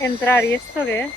entrar. ¿Y esto qué es?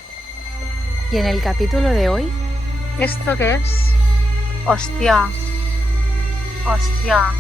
Y en el capítulo de hoy, ¿Esto qué es? Hostia. Hostia.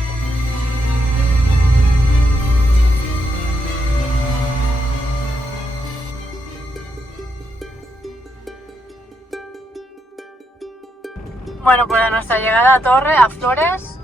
Bueno, pues a nuestra llegada a Torre, a Flores,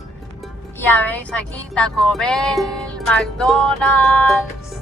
ya veis aquí Taco Bell, McDonald's,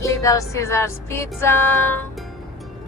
Little Caesars Pizza,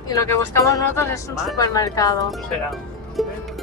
y lo que buscamos nosotros es un supermercado.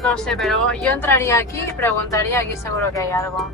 No sé, pero yo entraría aquí y preguntaría, aquí seguro que hay algo.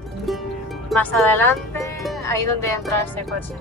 Más adelante, ahí donde entra ese coche.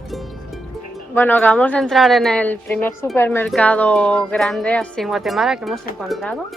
Bueno, acabamos de entrar en el primer supermercado grande así en Guatemala que hemos encontrado.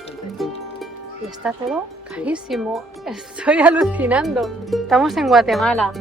Y está todo carísimo. Estoy alucinando. Estamos en Guatemala.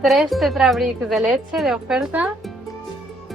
3 tetrabricks de leche de oferta.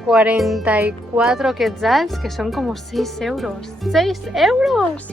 44 quetzals, que son como 6 euros. ¡6 euros!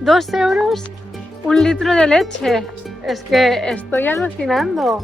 2 euros, un litro de leche. Es que estoy alucinando.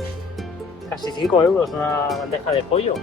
Casi 5 euros una bandeja de pollo.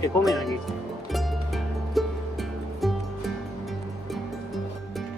¿Qué comen aquí?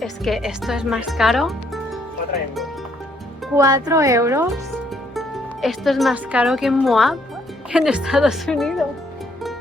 Es que esto es más caro. 4 euros. 4 euros. Esto es más caro que en Moab, que en Estados Unidos.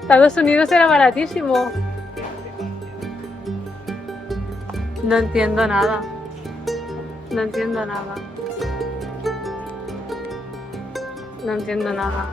Estados Unidos era baratísimo. No entiendo nada. No entiendo nada. No entiendo nada.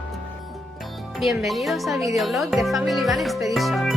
bienvenidos al videoblog de Family Van Expedition.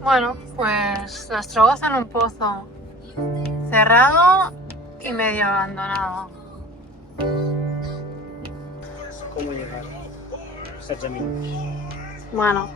Bueno, pues nuestro gozo en un pozo. Cerrado y medio abandonado. ¿Cómo llegar? 7 minutos. Bueno,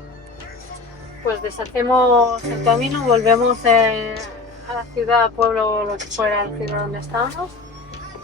pues deshacemos el camino, volvemos a la ciudad, pueblo, lo que fuera, la ciudad donde estábamos.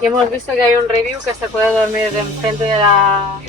Y hemos visto que hay un review que se puede dormir enfrente de la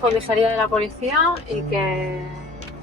comisaría de la policía y que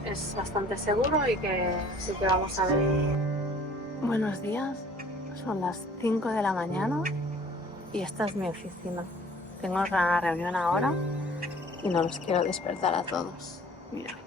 es bastante seguro y que sí que vamos a ver. Buenos días, son las 5 de la mañana y esta es mi oficina. Tengo una reunión ahora y no los quiero despertar a todos. Mira,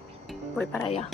voy para allá.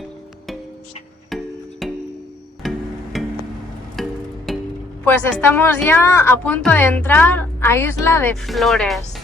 Pues estamos ya a punto de entrar a Isla de Flores.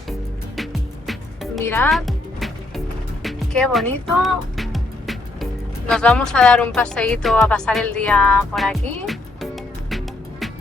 Mirad qué bonito. Nos vamos a dar un paseíto a pasar el día por aquí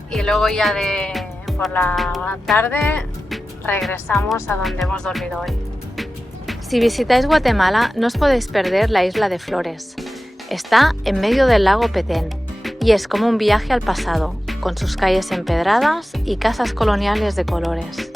y luego ya por la tarde regresamos a donde hemos dormido hoy. Si visitáis Guatemala, no os podéis perder la isla de Flores. Está en medio del lago Petén y es como un viaje al pasado, con sus calles empedradas y casas coloniales de colores.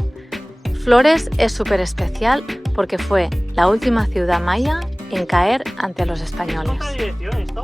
Flores es súper especial porque fue la última ciudad maya en caer ante los españoles. ¿Otra dirección esto?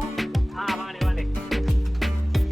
Ah, vale, vale.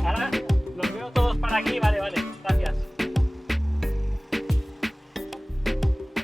Ahora los veo todos para aquí, vale, gracias.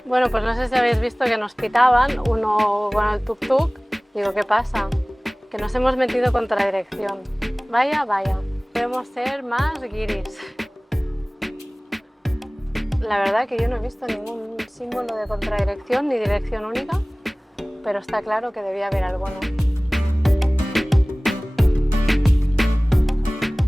Bueno, pues no sé si habéis visto que nos pitaban uno con el tuk-tuk. Digo, ¿qué pasa? Que nos hemos metido contra dirección. Vaya, vaya. Debemos ser más guiris. La verdad que yo no he visto ningún símbolo de contradirección ni dirección única, pero está claro que debía haber alguno.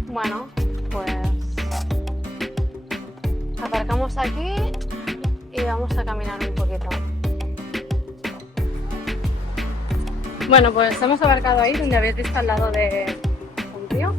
Bueno, pues aparcamos aquí y vamos a caminar un poquito. Bueno, pues hemos aparcado ahí donde habéis visto al lado de un río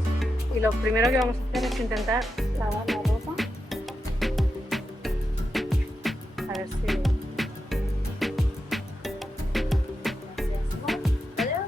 y lo primero que vamos a hacer es intentar lavar la ropa. A ver si...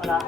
Hola.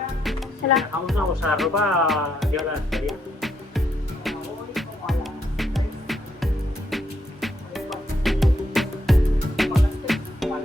Hola. Dejamos una bolsa de ropa aquí a la feria.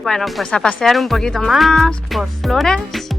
Bueno, pues a pasear un poquito más por Flores.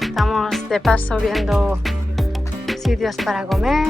Estamos de paso viendo sitios para comer.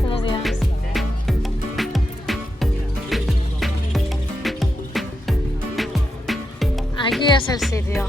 Buenos días. Aquí es el sitio.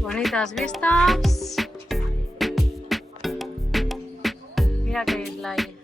Bonitas vistas. Mira qué isla hay.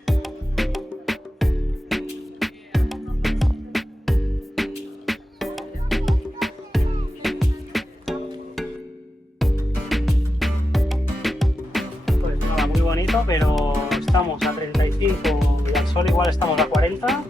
Pues nada, muy bonito, pero estamos a 35 y al sol igual estamos a 40.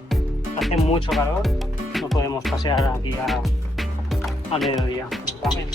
Hace mucho calor, no podemos pasear aquí al mediodía. Vale.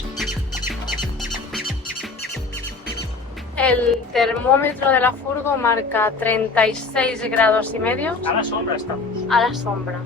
El termómetro de la furgo marca 36 grados y medio A la sombra estamos. a la sombra.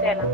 Tela.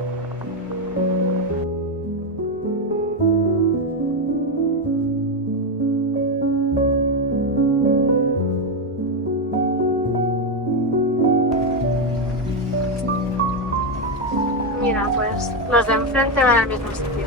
Mira, pues los de enfrente van al mismo sitio.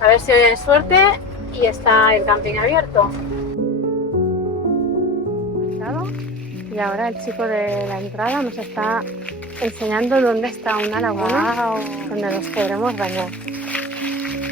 A ver si hoy hay suerte y está el camping abierto. Y ahora el chico de la entrada nos está enseñando dónde está una laguna donde nos podremos bañar.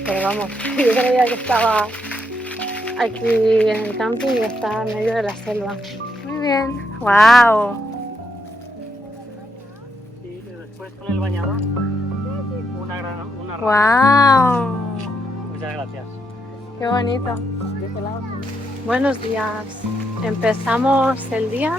Pero vamos, yo creía que estaba aquí en el camping y está en medio de la selva. Muy bien. ¡Wow! Y después con el bañador, una ¡Wow! Muchas gracias. ¡Qué bonito! Buenos días. Empezamos el día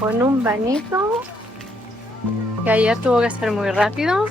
con un bañito que ayer tuvo que ser muy rápido,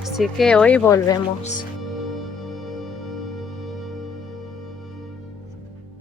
así que hoy volvemos.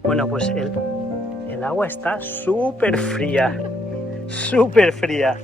Bueno, pues el agua está súper fría. Súper fría.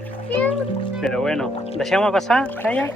Pero bueno, ¿deseamos pasar, Kaya?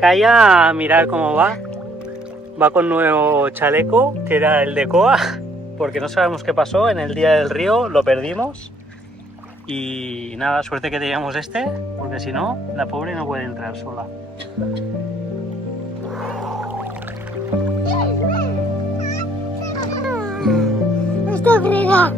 Kaya, mirad cómo va. Va con nuevo chaleco, que era el de Koa, porque no sabemos qué pasó. En el día del río lo perdimos. Y nada, suerte que teníamos este, porque si no, la pobre no puede entrar sola. Está fría.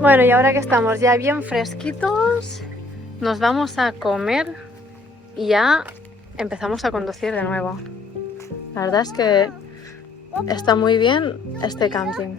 Bueno, y ahora que estamos ya bien fresquitos, nos vamos a comer y ya empezamos a conducir de nuevo. La verdad es que está muy bien este camping.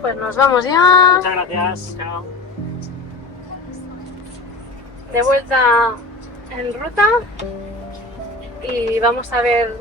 Pues nos vamos ya. Muchas gracias. Chao. De vuelta en ruta y vamos a ver.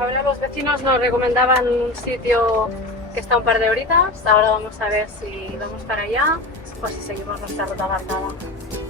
Ahora los vecinos nos recomendaban un sitio que está un par de horitas. Ahora vamos a ver si vamos para allá o si seguimos nuestra ruta marcada.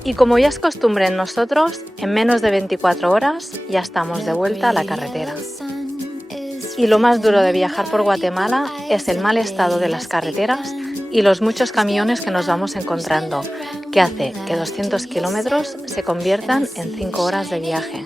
Y como ya es costumbre en nosotros, en menos de 24 horas ya estamos de vuelta a la carretera. Y lo más duro de viajar por Guatemala es el mal estado de las carreteras y los muchos camiones que nos vamos encontrando, que hace que 200 kilómetros se conviertan en 5 horas de viaje.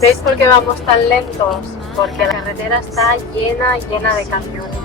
¿Veis por qué vamos tan lentos? Porque la carretera está llena de camiones.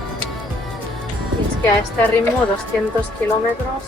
Y es que a este ritmo 200 kilómetros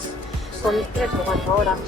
son 3 o 4 horas.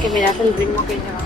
Que mirad el ritmo que lleva.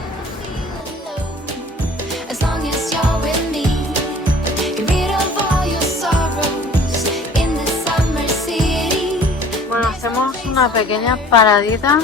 Bueno, hacemos una pequeña paradita,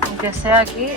aunque sea aquí,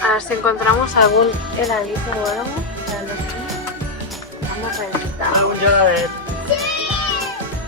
a ver si encontramos algún heladito o algo. Vamos a visitar. ¿Algún yoga de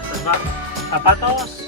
pues va, zapatos?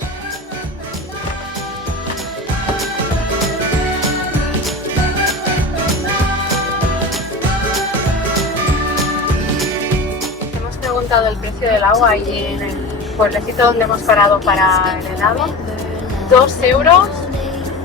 Hemos preguntado el precio del agua ahí en el pueblecito donde hemos parado para el helado. 2 euros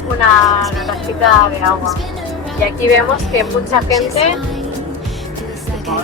una garrafita de agua. Y aquí vemos que mucha gente...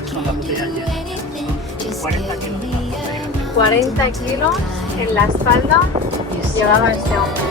Son las botellas llenas. 40 kilos. 40 kilos en la espalda llevaba este hombre.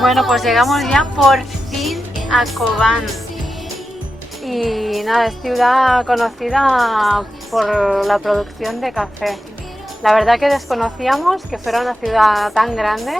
Bueno, pues llegamos ya por fin a Cobán. Y nada, es ciudad conocida por la producción de café. La verdad que desconocíamos que fuera una ciudad tan grande,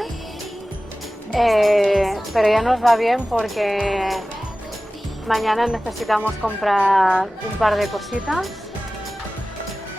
pero ya nos va bien porque mañana necesitamos comprar un par de cositas.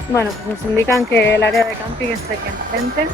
Bueno, pues nos indican que el área de camping está aquí enfrente.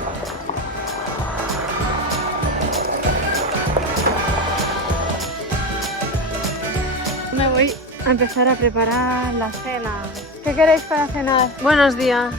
Me voy a empezar a preparar la cena. ¿Qué queréis para cenar? Buenos días.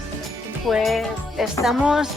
Pues estamos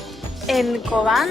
en Kobán.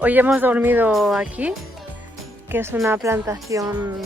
Hoy hemos dormido aquí, que es una plantación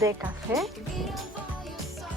de café.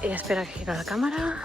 Y espera que gira la cámara.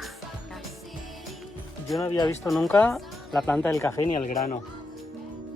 Yo no había visto nunca la planta del café ni el grano.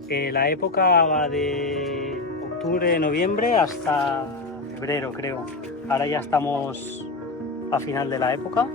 La época va de octubre, noviembre hasta febrero, creo. Ahora ya estamos a final de la época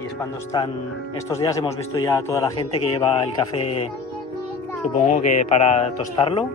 y es cuando están... Estos días hemos visto ya toda la gente que lleva el café, supongo que para tostarlo.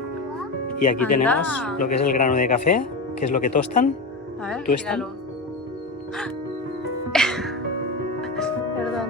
Y aquí ¡Anda! tenemos lo que es el grano de café, que es lo que tostan. A ver, ¿Tuestan? míralo. Perdón.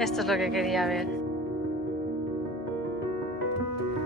Esto es lo que quería ver.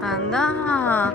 ¡Anda!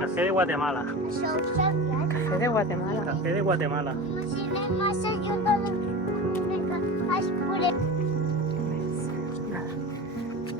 Café de Guatemala. Café de Guatemala. Café de Guatemala.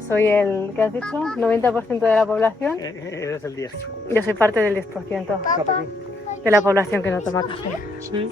Soy el, ¿qué has dicho? 90% de la población. Eres el 10. Yo soy parte del 10% de la población que no toma café. Sí.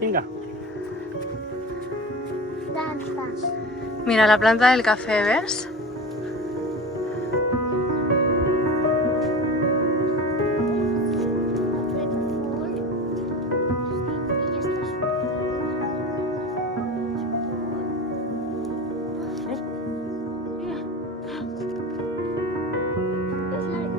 Venga. Mira la planta del café, ¿ves?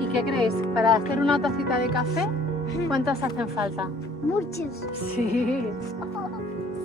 ¿Y qué creéis? Para hacer una tacita de café, ¿cuántas hacen falta? Muchos. Sí.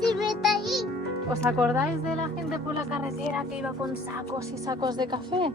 Sí, vete ahí. ¿Os acordáis de la gente por la carretera que iba con sacos y sacos de café?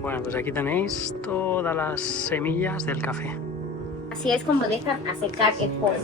Bueno, pues aquí tenéis todas las semillas del café. Así es como dejan a secar el polvo.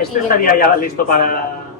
Este estaría ya listo para...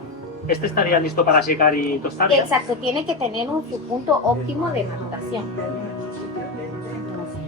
Este estaría listo para secar y tostar. ¿Ya? Exacto, tiene que tener su punto óptimo de maduración.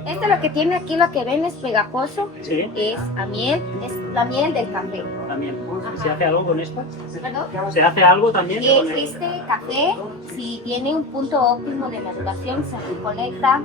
Esto lo que tiene aquí, lo que ven es pegajoso, Sí. es la miel del café. También. Ajá. ¿Se hace algo con esto? ¿Perdón? ¿Se hace algo también con el... Este café, si tiene un punto óptimo de maduración, se recolecta,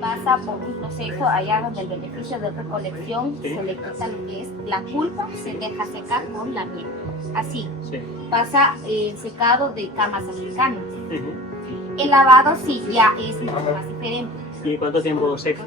pasa por un proceso allá donde el beneficio de recolección Sí. se le quita lo que es la pulpa, se deja secar con la miel. Así, Sí. pasa el secado de camas africanas. Ujú. El lavado sí ya es un poco más diferente. ¿Y cuánto tiempo seca?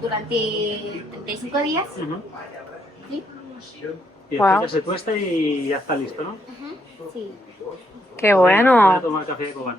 Durante 35 días. Ujú. ¿Sí? Y después Guau. ya se tuesta y ya está listo, ¿no? Sí. ¡Qué Voy bueno! a tomar café de Kobán.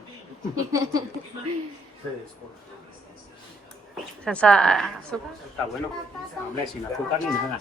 ¿Azúcar? Está bueno. Hombre, sin azúcar ni nada.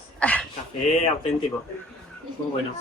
Café auténtico. Muy bueno.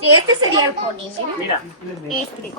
Sí, este sería el honey. Mira. Mira. Este.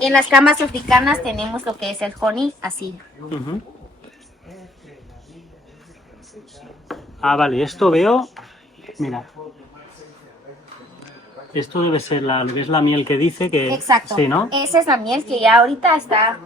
En las camas africanas tenemos lo que es el honey, así. Ujú. Ah, vale, esto veo. Mira. Esto debe ser ¿ves la miel que dice que... Exacto. Sí, ¿no? Esa es la miel que ya ahorita está.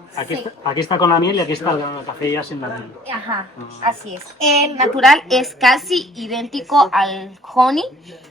Aquí está con la miel y aquí está el café ya sin la miel. Ajá, así es. El natural es casi idéntico al honey,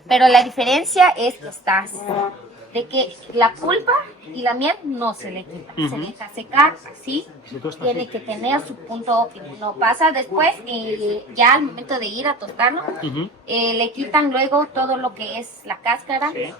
pero la diferencia es que está así, de que la pulpa y la miel no se le quita, se Ujú. deja secar así. Si tú estás Tiene así. que tener su punto óptimo. No pasa después, ya al momento de ir a tostarlo, Ujú. le quitan luego todo lo que es la cáscara, Sí.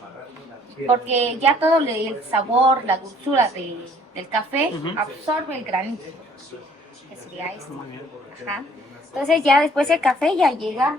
porque ya todo el sabor, la dulzura del café Ujú. absorbe el granito, que sería esto. Muy bien. Ajá. Entonces ya después el café ya llega,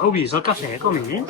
Heu vist el cafè, com és? el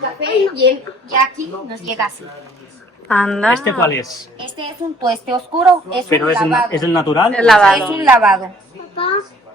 café ya aquí nos llega así. Anda. Este cuál es? Este es un tueste oscuro, es Pero un es lavado. es el natural? El lavado. Es un lavado. Papá,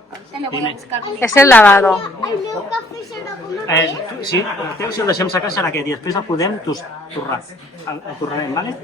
Ahorita le voy a Dime. buscar. Es el lavado. el meu cafè serà com aquest? Sí, el teu, si el deixem secar, serà aquest, i després el podem torrar. El torrarem, vale?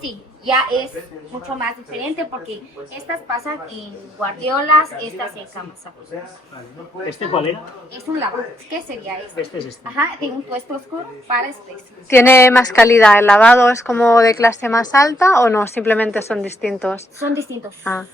Sí, ya es mucho más diferente porque estas pasan en guardiolas, estas en Kawasaki. ¿Este cuál era? Es un lavado. ¿Qué sería esto? Este es este. Ajá, de un tuesto oscuro para espeso. ¿Tiene más calidad? ¿El lavado es como de clase más alta o no? Simplemente son distintos. Son distintos. Ah.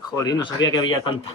Jolín, no sabía que había tanta.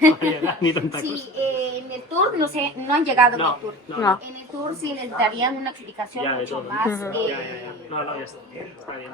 No había ni tanta cosa. Sí, en el tour no sé, no han llegado en No, el tour. no. En el tour sí les darían una explicación Ya, de mucho todo. más. Ujú. Ya, ya, ya. No, no, ya está. Está bien.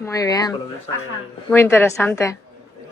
Muy Por bien. lo menos sabe- Ajá. Muy interesante.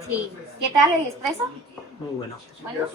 Sí. ¿Qué tal el expreso? Muy bueno. Bueno,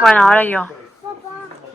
Bueno, ahora yo.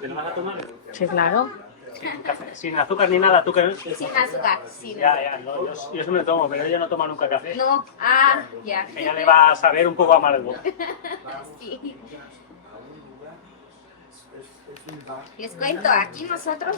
¿Te lo vas a tomar? Sí, claro. Sin azúcar ni nada, azúcar. sin azúcar. Sí, Ya, no, yo eso me tomo, pero ella no toma nunca café. no, ya. Ella le va a saber un poco amargo. Sí. Les cuento, aquí nosotros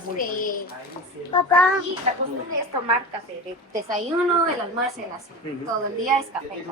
Papá. aquí la costumbre es tomar café, de desayuno, el almuerzo y la cena. Todo el día es café.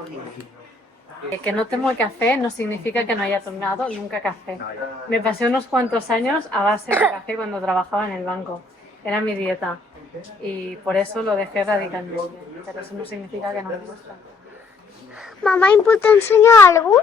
Que no tomo café no significa que no haya tomado nunca café. Me pasé unos cuantos años a base de café cuando trabajaba en el banco. Era mi dieta y por eso lo dejé radicalmente. Pero eso no significa que no me gusta. Mamá, ¿te enseñar algo?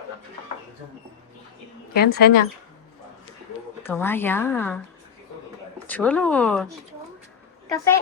¿Qué enseña? Toma ya. Chulos. Café.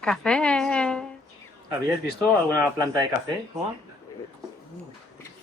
Café. ¿Habíais visto alguna planta de café? ¿Cómo?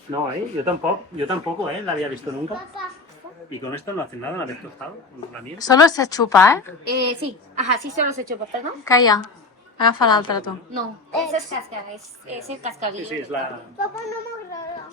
No, yo tampoco, la había visto nunca. Y con esto no hacen nada, no habéis tostado con la miel. Solo se chupa, Sí, ajá, sí solo se echó papel, ¿no? Calla. Agafa l'altre, tu. No, ese es cáscara, es el cascarilla. Sí, es la... Papá, no me agrada.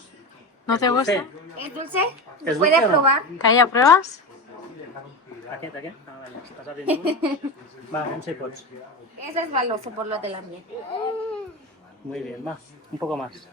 No te gusta? ¿Es dulce? ¿Es ¿Puede dulce o no? probar? Calla, ¿pruebas? Aquest? Ah, vale, estàs abriendo uno. Va, en si pots. Es resbaloso por lo de la miel. Muy bien, va, un poco más.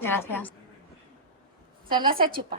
Gracias. Solo se chupa.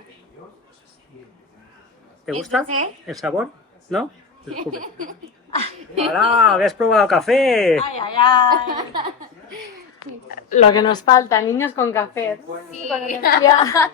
¿Te ¿Es gusta dulce? el sabor? ¿No? Escupe. ¡Hala! ¿Habías probado café? Ay, ay, ay. Lo que nos falta, niños con café. Sí. Con energía.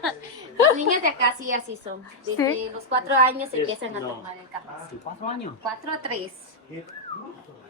Los niños de acá sí así son. Desde ¿Sí? los 4 años empiezan a no. tomar el café. ¿4 años? 4 a 3.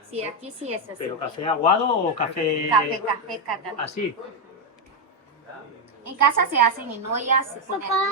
Sí, aquí sí es así. ¿Pero café aguado o café...? Café catalán. Así. En casa se hacen en ollas, se pone Papá.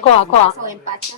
Coa, coa. o en pacha.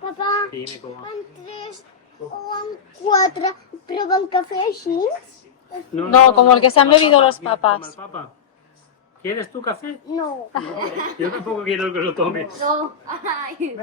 Papá, Dime cómo. en 3 o en 4 proben café així? No, como el que se han bebido los papas. Como el papa. ¿Quieres tu café? No. Yo tampoco quiero que lo tomes. No, ay,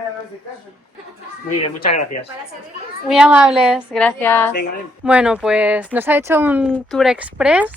Muy bien, muchas gracias. para servirles. Muy amables, gracias. Venga, ven. Bueno, pues nos ha hecho un tour express,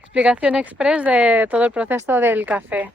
explicación express de todo el proceso del café.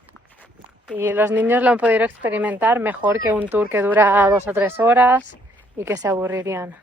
Y los niños lo han podido experimentar mejor que un tour que dura 2 o 3 horas y que se aburrirían.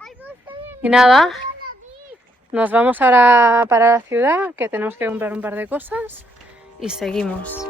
Y nada, nos vamos ahora para la ciudad, que tenemos que comprar un par de cosas y seguimos.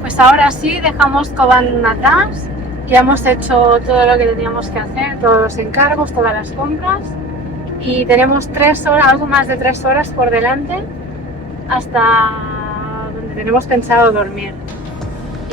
Pues ahora sí, dejamos Koban atrás. Ya hemos hecho todo lo que teníamos que hacer, todos los encargos, todas las compras. Y tenemos 3 horas, algo más de 3 horas por delante, hasta donde tenemos pensado dormir.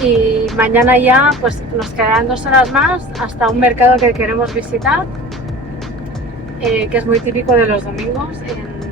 Y mañana ya pues nos quedarán 2 horas más hasta un mercado que queremos visitar, que es muy típico de los domingos,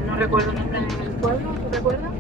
no recuerdo el nombre del pueblo, ¿tú recuerdas?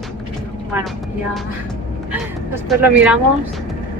Bueno, ya después lo miramos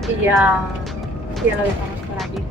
y ya lo dejamos por aquí.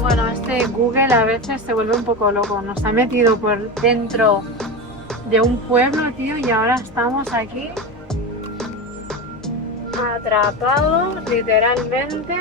Bueno, este Google a veces se vuelve un poco loco. Nos ha metido por dentro de un pueblo, tío, y ahora estamos aquí atrapados, literalmente.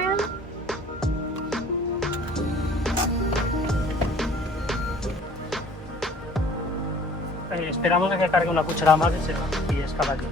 Esperamos a que cargue una cucharada más de selva y es caballo.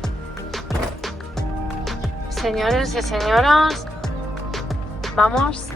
Señores y señoras, vamos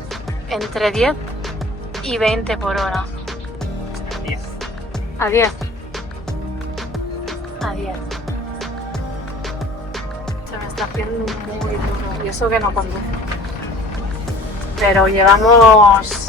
entre 10 y 20 por hora. 10. A 10. a 10. Se me está haciendo muy duro. Y eso que no conduzco. Pero llevamos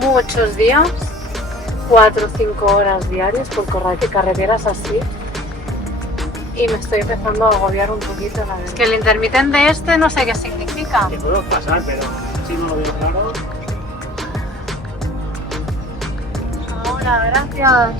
muchos días, 4 o 5 horas diarias por carreteras así. Y me estoy empezando a agobiar un poquito, la verdad. Es que el intermitente este no sé qué significa. Que puedo pasar, pero si no lo veo claro. Ahora, gracias.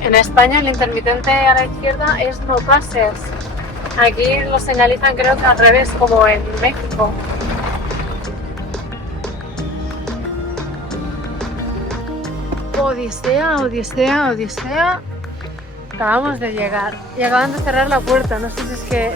En España el intermitente a la izquierda es no pases. Aquí lo señalizan creo que al revés, como en México. Odisea, Odisea, Odisea. Acabamos de llegar y acaban de cerrar la puerta. No sé si es que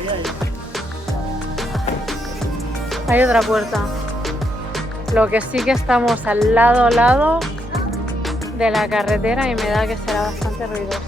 hay otra puerta. Lo que sí que estamos al lado de la carretera y me da que será bastante ruidoso.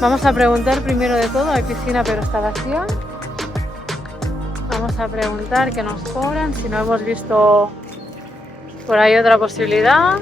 Vamos a preguntar primero de todo, hay piscina pero está vacía. Vamos a preguntar qué nos cobran, si no hemos visto por ahí otra posibilidad.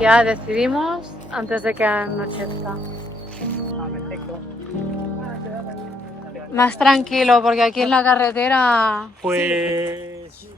Ya decidimos antes de que anochezca. Más tranquilo, porque aquí en la carretera... Pues...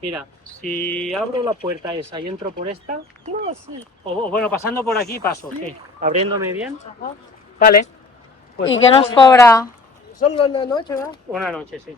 Mira, si abro la puerta esa y entro por esta... No, sí. O bueno, pasando por aquí paso, sí. Abriéndome bien. Ajá. Vale. Pues ¿Y qué nos cobra? Solo una noche, ¿verdad? una noche, sí.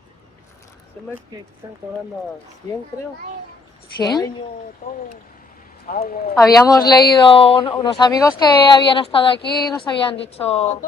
Se me hace que están cobrando 100, creo. ¿100? Baño, todo. Agua. Habíamos leído unos amigos que habían estado aquí y nos habían dicho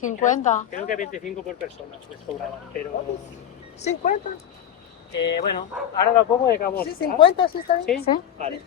50. Creo que 25 por persona les cobraban, pero... 50. Bueno, ahora lo pongo de cabo. Sí, 50, sí está bien. ¿Sí? ¿Sí? Vale.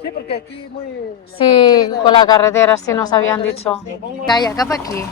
Sí, porque aquí muy... Sí, con la carretera sí nos habían dicho. Calla, capa aquí.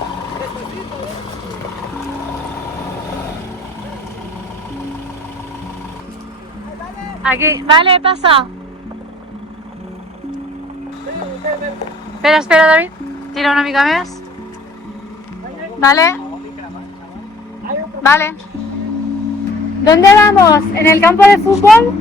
Aquí, vale, pasa. Espera, David. Tira una mica més. Vale. Vale. ¿Dónde vamos? ¿En el campo de fútbol?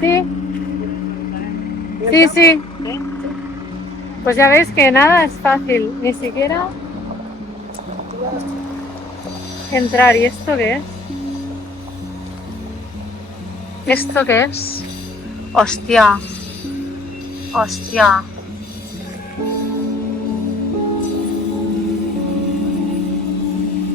Sí. Sí, sí. Pues ya veis que nada es fácil, ni siquiera entrar. ¿Y esto qué es? ¿Esto qué es? Hostia. Hostia.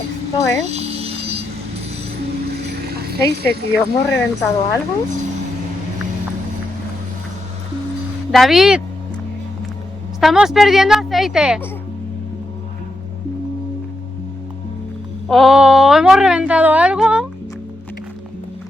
Esto es aceite, tío. ¿Hemos reventado algo? David, estamos perdiendo aceite. ¿O hemos reventado algo?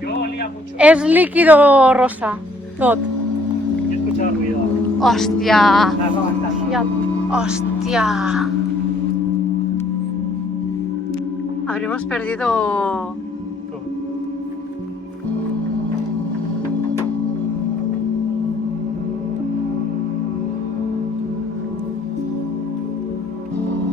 Yo olía mucho. Es líquido rosa. Tot. He escuchado ruido. Hostia. Hostia. Habremos perdido...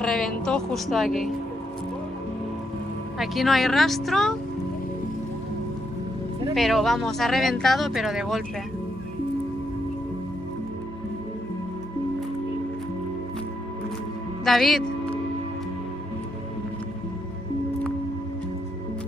Reventó justo aquí. Aquí no hay rastro, pero vamos, ha reventado, pero de golpe. David,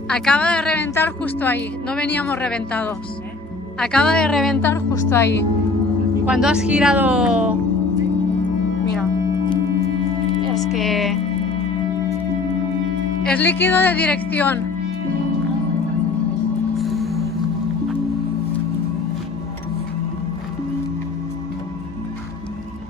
acaba de reventar justo ahí. No veníamos reventados. Acaba de reventar justo ahí. Cuando has girado... Mira. Es que... es líquido de dirección.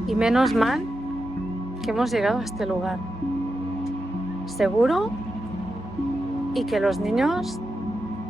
Y menos mal que hemos llegado a este lugar. Seguro y que los niños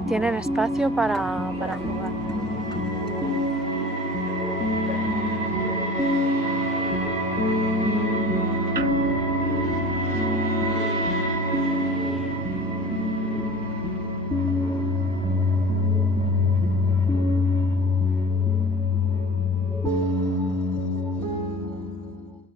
tienen espacio para jugar.